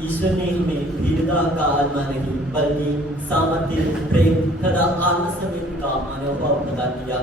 ईश्वर ने हमें वीरता का आत्मा नहीं बल्कि सामर्थ्य, प्रेम तथा आत्मसंयम का मनोभाव प्रदान किया।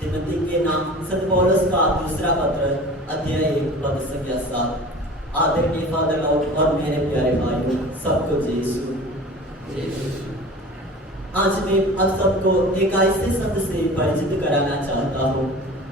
तिमोथी के नाम संत पौलुस का दूसरा पत्र अध्याय 1 पद संख्या 7। आदरणीय फादर लॉर्ड और मेरे प्यारे भाइयों, सबको जय यीशु। आज मैं आप सबको एक ऐसे शब्द से परिचित कराना चाहता हूँ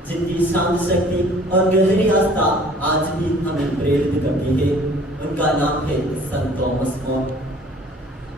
जिनकी शांत शक्ति और गहरी आस्था आज भी हमें प्रेरित करती है। उनका नाम है संत थॉमस मोर।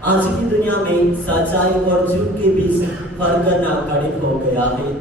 आज की दुनिया में सच्चाई और झूठ के बीच फर्क करना कठिन हो गया है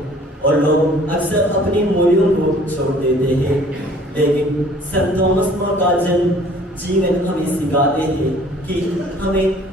और लोग अक्सर अपने मूल्यों को छोड़ देते हैं। लेकिन संत थॉमस मोर का जन्म जीवन हमें सिखाते हैं कि हमें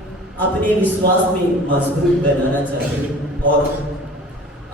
अपने विश्वास में मजबूत बनाना चाहिए और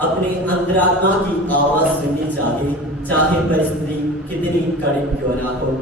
अपने अंतरात्मा की आवाज सुननी चाहिए, चाहे परिस्थिति कितनी कठिन क्यों ना हो।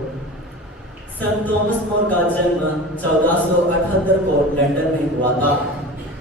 संत थॉमस मोर का जन्म 1478 को लंदन में हुआ था।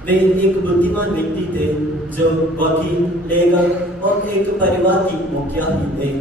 वे एक बुद्धिमान व्यक्ति थे जो वकील, लेखक और एक परिवार की मुखिया भी थे।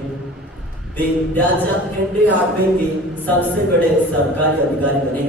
वे राजा हेनरी आठवें के सबसे बड़े सरकारी अधिकारी बने।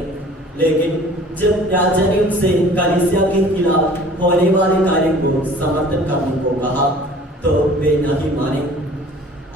लेकिन जब राजा ने उनसे कलीसिया के खिलाफ होने वाले कार्य को समर्थन करने को कहा तो वे नहीं माने।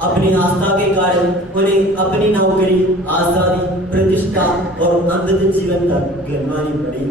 अपनी आस्था के कारण उन्हें अपनी नौकरी, आजादी, प्रतिष्ठा और अंततः जीवन तक गंवानी पड़ी।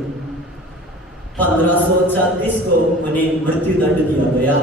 1536 को उन्हें मृत्यु दंड दिया गया।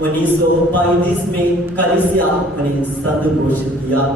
1935 में कलीसिया उन्हें संत घोषित किया।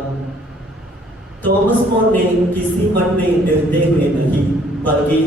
थॉमस मोर ने किसी मठ में रहते हुए नहीं बल्कि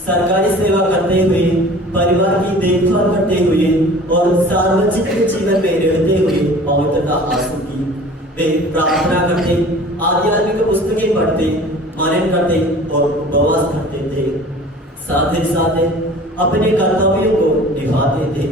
सरकारी सेवा करते हुए, परिवार की देखभाल करते हुए और सार्वजनिक जीवन में रहते हुए पवित्रता हासिल की। वे प्रार्थना करते, आध्यात्मिक पुस्तकें पढ़ते, मनन करते और उपवास करते थे। साथ ही साथ अपने कर्तव्यों को निभाते थे।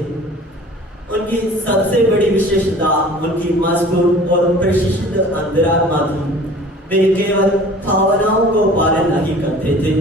उनकी सबसे बड़ी विशेषता उनकी मजबूत और प्रशिक्षित अंतरात्मा थी। वे केवल भावनाओं को पालन नहीं करते थे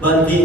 बल्कि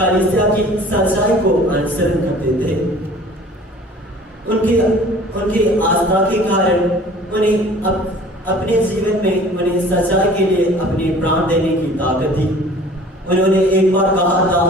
कलीसिया की सच्चाई को अनुसरण करते थे। उनकी आस्था के कारण उन्हें अपने जीवन में उन्हें सच्चाई के लिए अपने प्राण देने की ताकत थी। उन्होंने एक बार कहा था,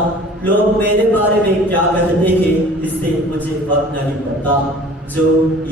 लोग मेरे बारे में क्या कहते हैं इससे मुझे फर्क नहीं पड़ता, जो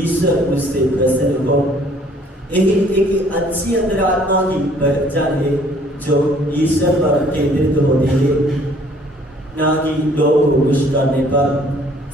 ईश्वर मुझसे प्रसन्न हो। यही एक अच्छी अंतरात्मा की पहचान है जो ईश्वर पर केंद्रित होती है, ना कि लोगों को खुश करने पर।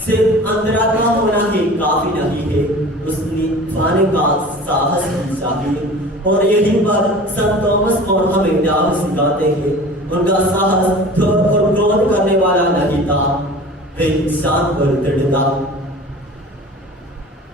सिर्फ अंतरात्मा होना ही काफी नहीं है, उसने पाने का साहस भी चाहिए। और यही पर संत थॉमस मोर हमें डाल सिखाते हैं। उनका साहस थोर और क्रोध करने वाला नहीं था, वे शांत और दृढ़ था।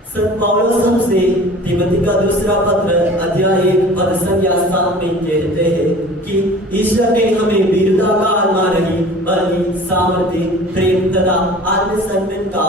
संत पौलुस हमसे तिमोथी का दूसरा पत्र अध्याय 1 पद संख्या 7 में कहते हैं कि ईश्वर ने हमें वीरता का आत्मा नहीं बल्कि सामर्थ्य, प्रेम तथा आत्मसंयम का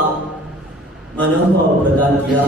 मनोभाव प्रदान किया।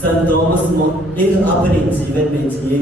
संत थॉमस मोर एक अपने जीवन में जिए।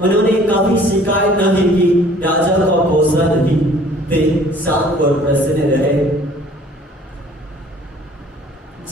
उन्होंने कभी शिकायत नहीं की, राजा का कोसा नहीं, वे शांत और प्रसन्न रहे।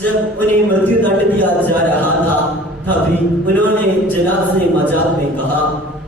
जब उन्हें मृत्यु दंड दिया जा रहा था तभी उन्होंने जनाब से मजाक में कहा,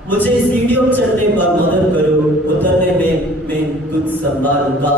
मुझे सीढ़ियों चढ़ने पर मदद करो, उतरने में मैं खुद संभालूंगा।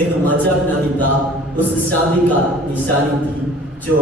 एक मजाक नहीं था, उस शादी का निशानी थी जो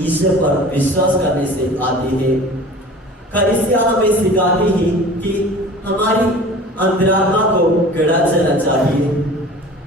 ईश्वर पर विश्वास करने से आती है। कलीसिया हमें सिखाती है कि हमारी अंतरात्मा को गढ़ा जाना चाहिए।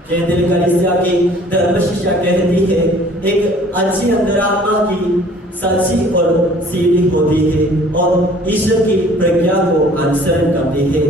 केंद्रीय कलीसिया की धर्म शिक्षा कहती है, एक अच्छी अंतरात्मा की सच्ची और सीधी होती है और ईश्वर की प्रज्ञा को अनुसरण करती है।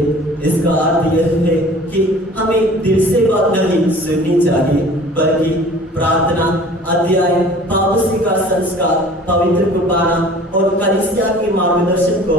इसका अर्थ यह है कि हमें दिल से बात नहीं सुननी चाहिए बल्कि प्रार्थना, अध्याय, पावसी का संस्कार, पवित्र कुर्बाना और कलीसिया के मार्गदर्शन को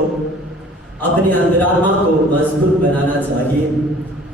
अपने अंतरात्मा को मजबूत बनाना चाहिए।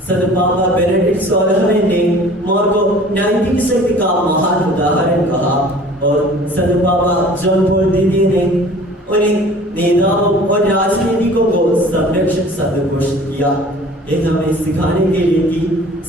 संत पापा बेनेडिक्ट 16वें ने मोर को नैतिक शक्ति का महान उदाहरण कहा और संत पापा जॉन पॉल द्वितीय ने उन्हें नेताओं और राजनीतिकों को संरक्षक शब्द घोषित किया। यह हमें सिखाने के लिए कि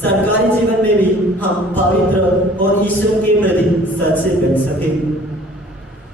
सरकारी जीवन में भी हम पवित्र और ईश्वर के प्रति सच्चे बन सके।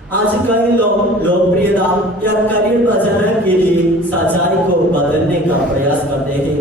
आज कई लोग लोकप्रियता या करियर बचाने के लिए सच्चाई को बदलने का प्रयास करते हैं।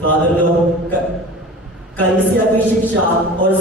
फादर लोग कलीसिया की शिक्षा और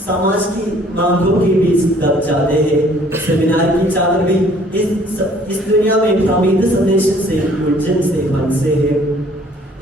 समाज की मांगों के बीच दब जाते हैं। सेमिनार की छात्र भी इस दुनिया में अमित संदेश से उलझन से फंसे हैं।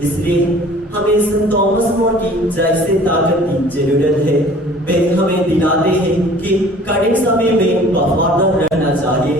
इसलिए हमें संत थॉमस मोर की जैसे ताकत की जरूरत है। वे हमें दिलाते हैं कि कठिन समय में वफादार रहना चाहिए।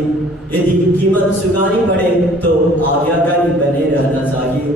यदि कीमत चुकानी पड़े तो आज्ञाकारी बने रहना चाहिए।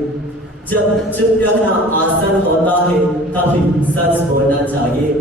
जब चुप रहना आसान होता है तभी सच बोलना चाहिए।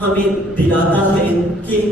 हमें दिलाता है कि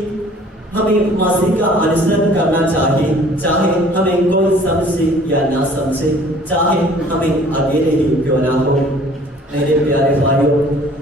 हमें मसीह का अनुसरण करना चाहिए, चाहे हमें कोई समझे या ना समझे, चाहे हमें अकेले ही क्यों ना हो। मेरे प्यारे भाइयों,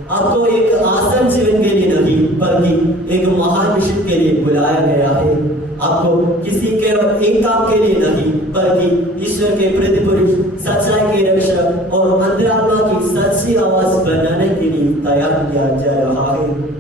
आपको एक आसान जीवन के लिए नहीं बल्कि एक महान मिशन के लिए बुलाया गया है। आपको किसी केवल एक काम के लिए नहीं बल्कि ईश्वर के प्रतिपुरुष, सच्चाई के रक्षक और अंतरात्मा की सच्ची आवाज बनाने के लिए तैयार किया जा रहा है।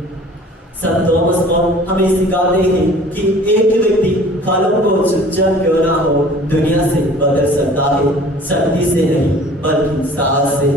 संत थॉमस मोर हमें सिखाते हैं कि एक व्यक्ति फलों को चुपचाप क्यों ना हो दुनिया से बदल सकता है, शक्ति से नहीं बल्कि साहस से।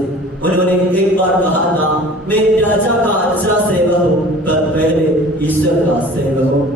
उन्होंने एक बार कहा था, मैं राजा का अच्छा सेवक हूँ पर पहले ईश्वर का सेवक हूँ।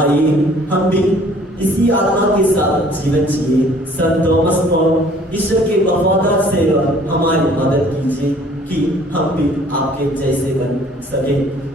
आइए हम भी इसी आत्मा के साथ जीवन जिए। संत थॉमस मोर ईश्वर के वफादार सेवक हमारी मदद कीजिए कि हम भी आपके जैसे बन सके।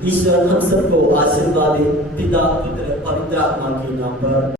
ईश्वर हम सबको आशीर्वाद दे। पिता पुत्र पवित्र आत्मा के नाम पर।